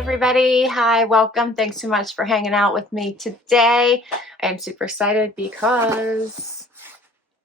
everybody. Hi, welcome. Thanks so much for hanging out with me today. I am super excited because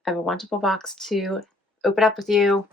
I have a Wantable box to open up with you.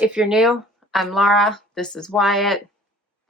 If you're new, I'm Laura. This is Wyatt.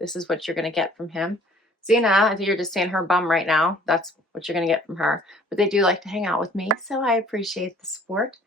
This is what you're going to get from him. Zena, I think you're just seeing her bum right now. That's what you're going to get from her. But they do like to hang out with me, so I appreciate the support.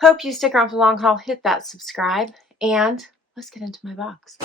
Hope you stick around for the long haul. Hit that subscribe, and let's get into my box.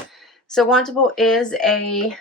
So Wantable is a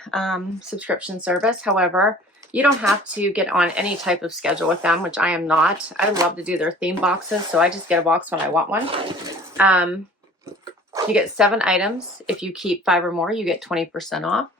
subscription service. However, you don't have to get on any type of schedule with them, which I am not. I love to do their theme boxes, so I just get a box when I want one. You get 7 items. If you keep 5 or more, you get 20% off.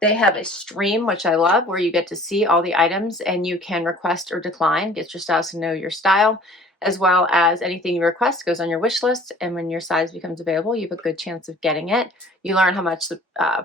They have a stream, which I love, where you get to see all the items and you can request or decline, get your stylist to know your style, as well as anything you request goes on your wish list. And when your size becomes available, you have a good chance of getting it. You learn how much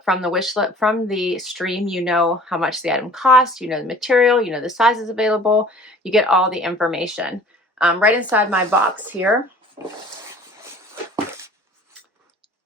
from the wish list, from the stream, you know how much the item costs, you know the material, you know the sizes available, you get all the information. Right inside my box here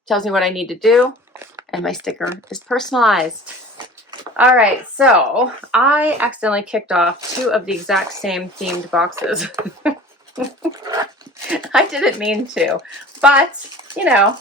tells me what I need to do, and my sticker is personalized. All right, so I accidentally kicked off 2 of the exact same themed boxes. I didn't mean to, but you know,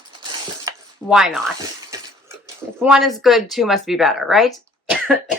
why not? If one is good, 2 must be better, right?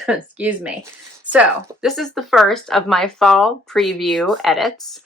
Excuse me. So this is the first of my fall preview edits.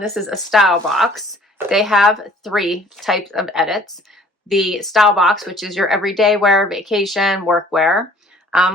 This is a style box. They have 3 types of edits. The style box, which is your everyday wear, vacation, work wear,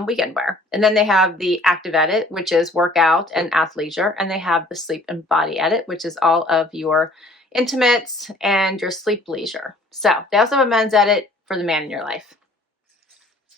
weekend wear. And then they have the active edit, which is workout and athleisure. And they have the sleep and body edit, which is all of your intimates and your sleep leisure. So they also have a men's edit for the man in your life.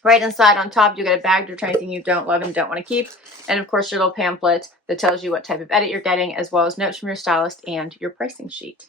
Right inside on top, you get a bag to return anything you don't love and don't want to keep. And of course, your little pamphlet that tells you what type of edit you're getting, as well as notes from your stylist and your pricing sheet.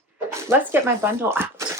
Let's get my bundle out.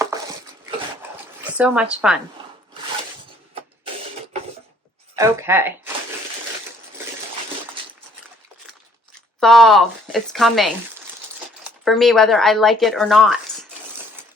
So much fun. Okay. Fall, it's coming. For me, whether I like it or not.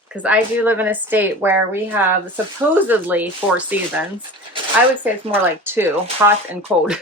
Because I do live in a state where we have supposedly 4 seasons. I would say it's more like 2, hot and cold.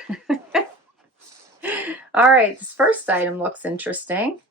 All right, this first item looks interesting.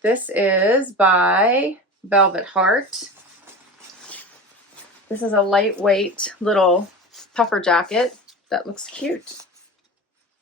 This is by Velvet Heart. This is a lightweight little puffer jacket that looks cute.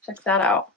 Check that out.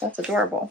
That's adorable.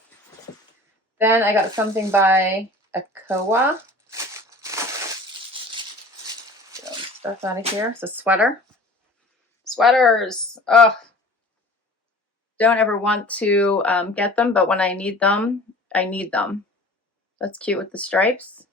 Then I got something by ACOA. Stuff out of here. It's a sweater. Sweaters. Ugh. Don't ever want to get them, but when I need them, I need them. That's cute with the stripes.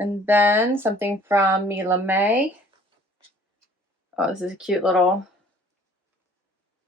And then something from Mila. Oh, this is a cute little,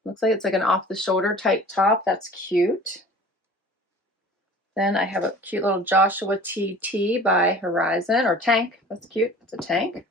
looks like it's like an off-the-shoulder type top. That's cute. Then I have a cute little Joshua TT by Herizon, or tank. That's cute. It's a tank.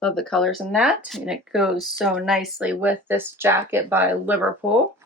Love the colors in that. And it goes so nicely with this jacket by Liverpool.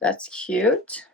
That's cute.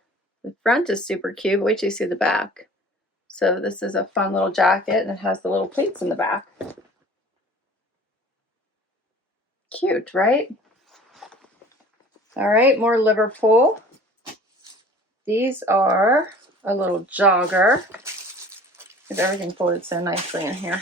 The front is super cute, but wait till you see the back. So this is a fun little jacket, and it has the little pleats in the back. Cute, right? All right, more Liverpool. These are a little jogger. If everything folded so nicely in here.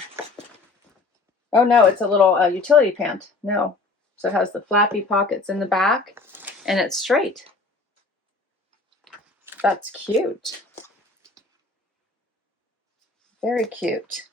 Oh no, it's a little utility pant. No. So it has the flappy pockets in the back, and it's straight. That's cute. Very cute.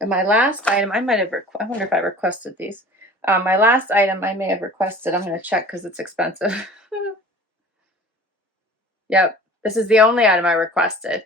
And my last item, I wonder if I requested these. My last item I may have requested, I'm going to check because it's expensive. Yep, this is the only item I requested.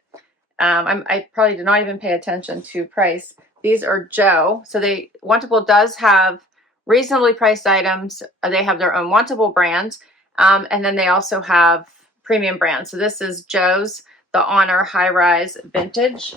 I probably did not even pay attention to price. These are Joe. So Wantable does have reasonably priced items. They have their own Wantable brands. And then they also have premium brands. So this is Joe's, the Honor High Rise Vintage.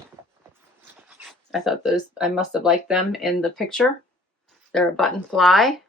I thought I must have liked them in the picture. They're a button fly.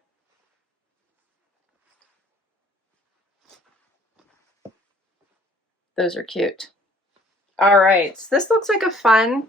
Those are cute. All right, so this looks like a fun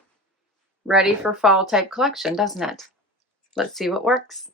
ready for fall type collection, doesn't it? Let's see what works.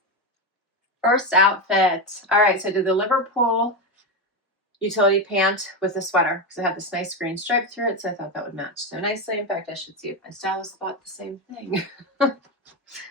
First outfit. All right, so I did the Liverpool utility pant with a sweater because it had this nice green stripe through it, so I thought that would match so nicely. In fact, I should see if my stylist bought the same thing,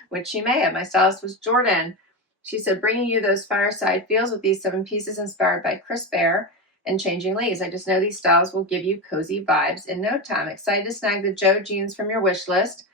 which she may have. My stylist was Jordan. She said, bringing you those fireside feels with these 7 pieces inspired by crisp air and changing leaves. I just know these styles will give you cozy vibes in no time. Excited to snag the Joe jeans from your wish list.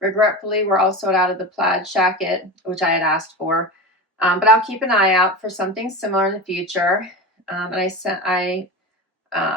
Regretfully, we're all sold out of the plaid jacket, which I had asked for. But I'll keep an eye out for something similar in the future. And I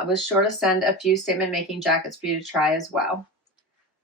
was sure to send a few statement making jackets for you to try as well.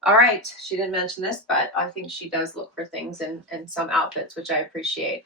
All right. She didn't mention this, but I think she does look for things in some outfits, which I appreciate.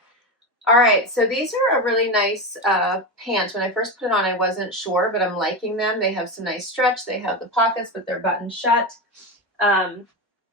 All right. So these are a really nice pants. When I first put it on, I wasn't sure, but I'm liking them. They have some nice stretch. They have the pockets, but they're buttoned shut.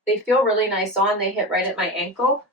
They feel really nice on. They hit right at my ankle.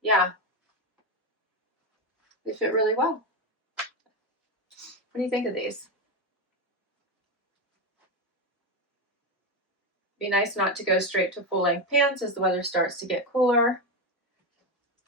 Yeah. They fit really well. What do you think of these? Be nice not to go straight to full length pants as the weather starts to get cooler.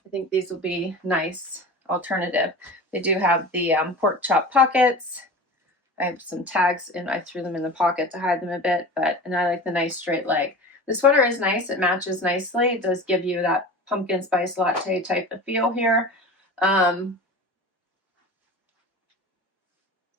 I think these will be nice alternative. They do have the pork chop pockets. I have some tags and I threw them in the pocket to hide them a bit, and I like the nice straight leg. The sweater is nice. It matches nicely. It does give you that pumpkin spice latte type of feel here. I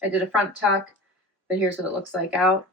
did a front tuck, but here's what it looks like out.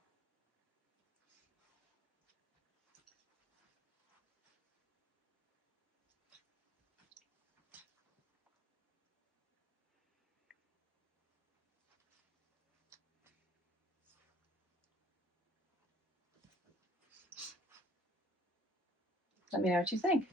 Let me know what you think.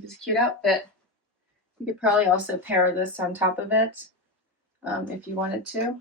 It's a cute outfit. You could probably also pair this on top of it if you wanted to.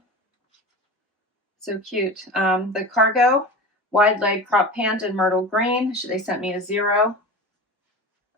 So cute. The cargo wide leg crop pant in myrtle green. They sent me a 0.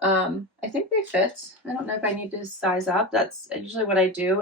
I think they fit. I don't know if I need to size up. That's usually what I do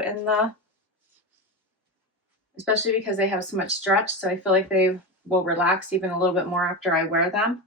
especially because they have so much stretch. So I feel like they will relax even a little bit more after I wear them.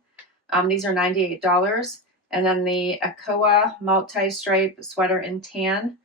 These are $98. And then the ACOA multi-stripe sweater in tan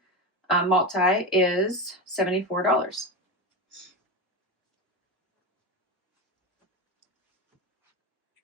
multi is $74.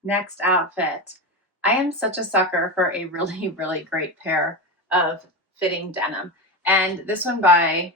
Next outfit. I am such a sucker for a really, really great pair of fitting denim. And this one by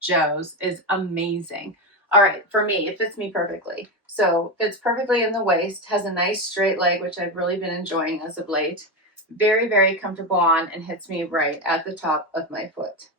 Joe's is amazing. All right, for me, it fits me perfectly. So fits perfectly in the waist, has a nice straight leg, which I've really been enjoying as of late. Very, very comfortable on and hits me right at the top of my foot.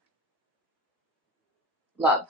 Love.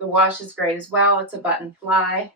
The wash is great as well. It's a button fly.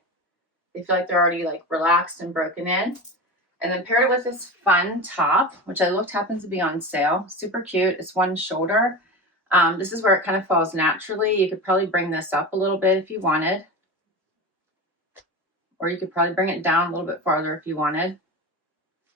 They feel like they're already like relaxed and broken in. And then paired it with this fun top, which I looked happens to be on sale. Super cute. It's one shoulder. This is where it kind of falls naturally. You could probably bring this up a little bit if you wanted. Or you could probably bring it down a little bit farther if you wanted.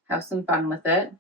Have some fun with it.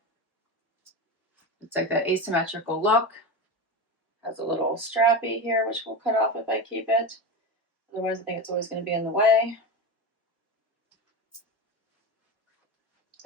It's like that asymmetrical look. Has a little strappy here, which we'll cut off if I keep it. Otherwise, I think it's always going to be in the way.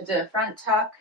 I did a front tuck.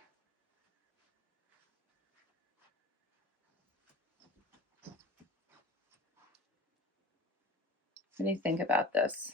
What do you think about this?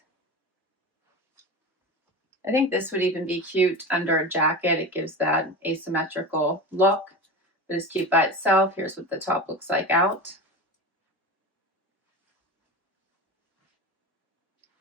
I think this would even be cute under a jacket. It gives that asymmetrical look, but it's cute by itself. Here's what the top looks like out.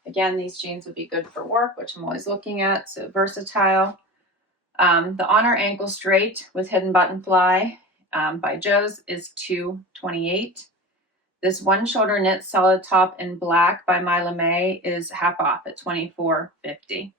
Again, these jeans would be good for work, which I'm always looking at, so versatile. The Honor ankle straight with hidden button fly by Joe's is $228. This one shoulder knit solid top in black by Mila May is half off at $24.50.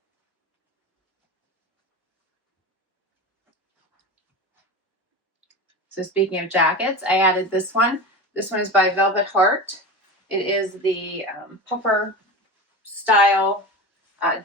So speaking of jackets, I added this one. This one is by Velvet Heart. It is the puffer style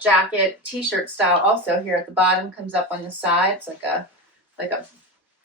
jacket, t-shirt style. Also here at the bottom, comes up on the side. It's like a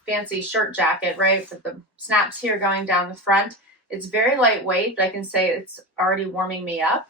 fancy shirt jacket, right? With the snaps here going down the front. It's very lightweight, but I can say it's already warming me up.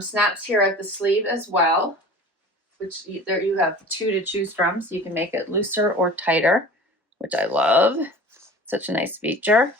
Snaps here at the sleeve as well. which there you have 2 to choose from, so you can make it looser or tighter, which I love. Such a nice feature.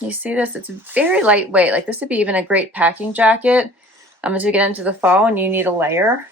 You see this? It's very lightweight. Like this would be even a great packing jacket. As you get into the fall and you need a layer,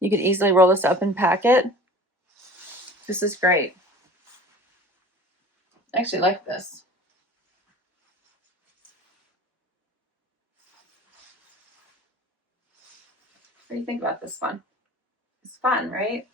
you could easily roll this up and pack it. This is great. I actually like this. What do you think about this one? It's fun, right?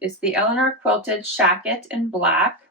It's the Eleanor Quilted Shacket in black.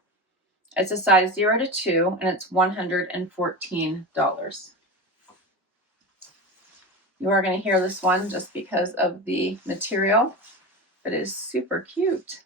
It's a size 0 to 2, and it's $114. You are going to hear this one just because of the material, but it is super cute.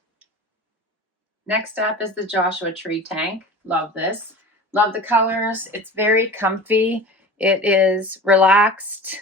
Next up is the Joshua Tree tank. Love this. Love the colors. It's very comfy. It is relaxed.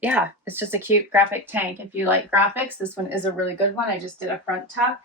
Yeah, it's just a cute graphic tank. If you like graphics, this one is a really good one. I just did a front tuck.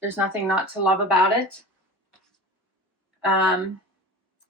There's nothing not to love about it.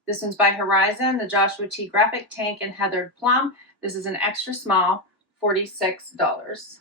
This one's by Herizon, the Joshua T Graphic Tank in Heathered Plum. This is an extra small, $46.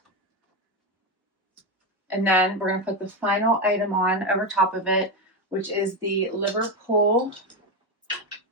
And then we're going to put the final item on over top of it, which is the Liverpool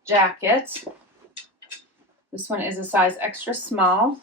jacket. This one is a size extra small.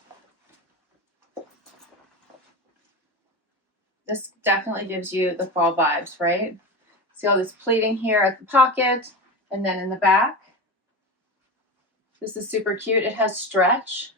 This definitely gives you the fall vibes, right? See all this pleating here at the pocket and then in the back. This is super cute. It has stretch.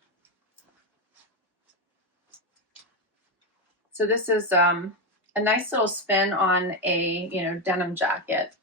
So this is a nice little spin on a, denim jacket.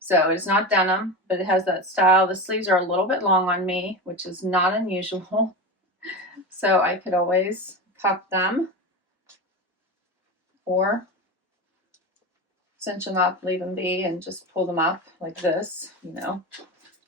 So it's not denim, but it has that style. The sleeves are a little bit long on me, which is not unusual. So I could always cuff them or cinch them up, leave them be, and just pull them up like this,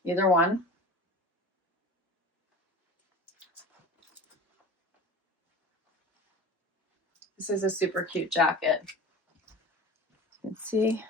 either one. This is a super cute jacket. You can see.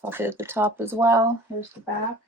Pop it at the top as well. Here's the back.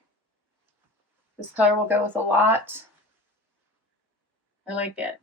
This color will go with a lot. I like it.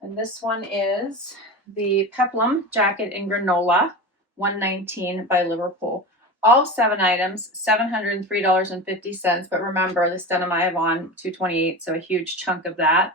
And this one is the Peplum jacket in granola, $119 by Liverpool. All 7 items, $703.50. But remember, this denim I have on $228, so a huge chunk of that.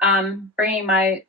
Bringing my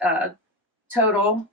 total.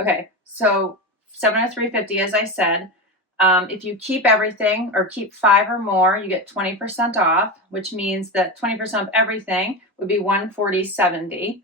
Okay, so $703.50, as I said. If you keep everything or keep 5 or more, you get 20% off, which means that 20% of everything would be $140.70.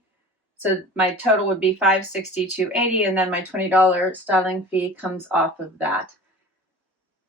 So my total would be $562.80, and then my $20 styling fee comes off of that.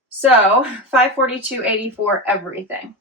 So $542.80 for everything.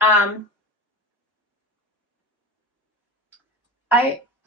I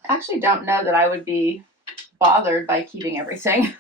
actually don't know that I would be bothered by keeping everything.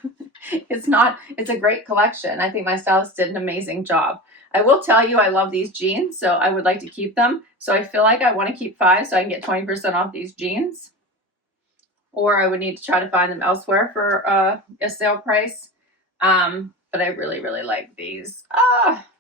It's a great collection. I think my stylist did an amazing job. I will tell you, I love these jeans, so I would like to keep them. So I feel like I want to keep 5 so I can get 20% off these jeans. Or I would need to try to find them elsewhere for a sale price. But I really, really like these.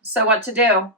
So what to do?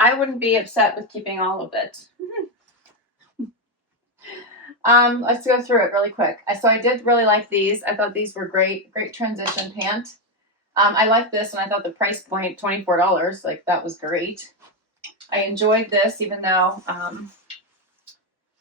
I wouldn't be upset with keeping all of it. Let's go through it really quick. So I did really like these. I thought these were great transition pant. I like this, and I thought the price point, $24, like that was great. I enjoyed this, even though I'm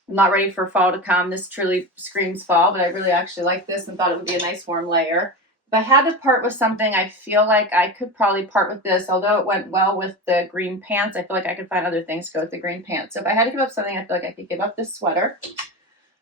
not ready for fall to come. This truly screams fall, but I really actually like this and thought it would be a nice warm layer. If I had to part with something, I feel like I could probably part with this. Although it went well with the green pants, I feel like I could find other things to go with the green pants. So if I had to give up something, I feel like I could give up this sweater.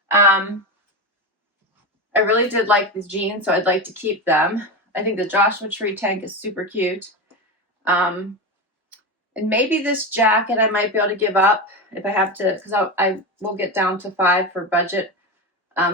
I really did like these jeans, so I'd like to keep them. I think the Joshua Tree tank is super cute. And maybe this jacket I might be able to give up if I have to, because I will get down to 5 for budget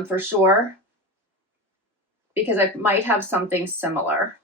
for sure, because I might have something similar.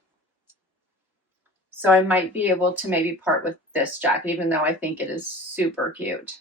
So I might be able to maybe part with this jacket, even though I think it is super cute.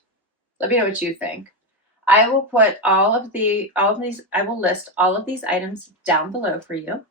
Let me know what you think. I will put all of these, I will list all of these items down below for you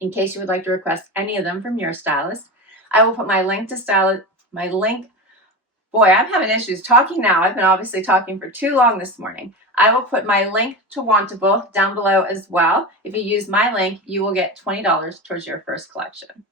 in case you would like to request any of them from your stylist. I will put my link to stylist, boy, I'm having issues talking now. I've been obviously talking for too long this morning. I will put my link to Wantable down below as well. If you use my link, you will get $20 towards your first collection.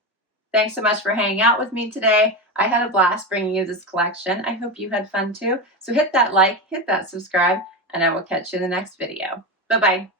Thanks so much for hanging out with me today. I had a blast bringing you this collection. I hope you had fun too. So hit that like, hit that subscribe, and I will catch you in the next video. Bye-bye.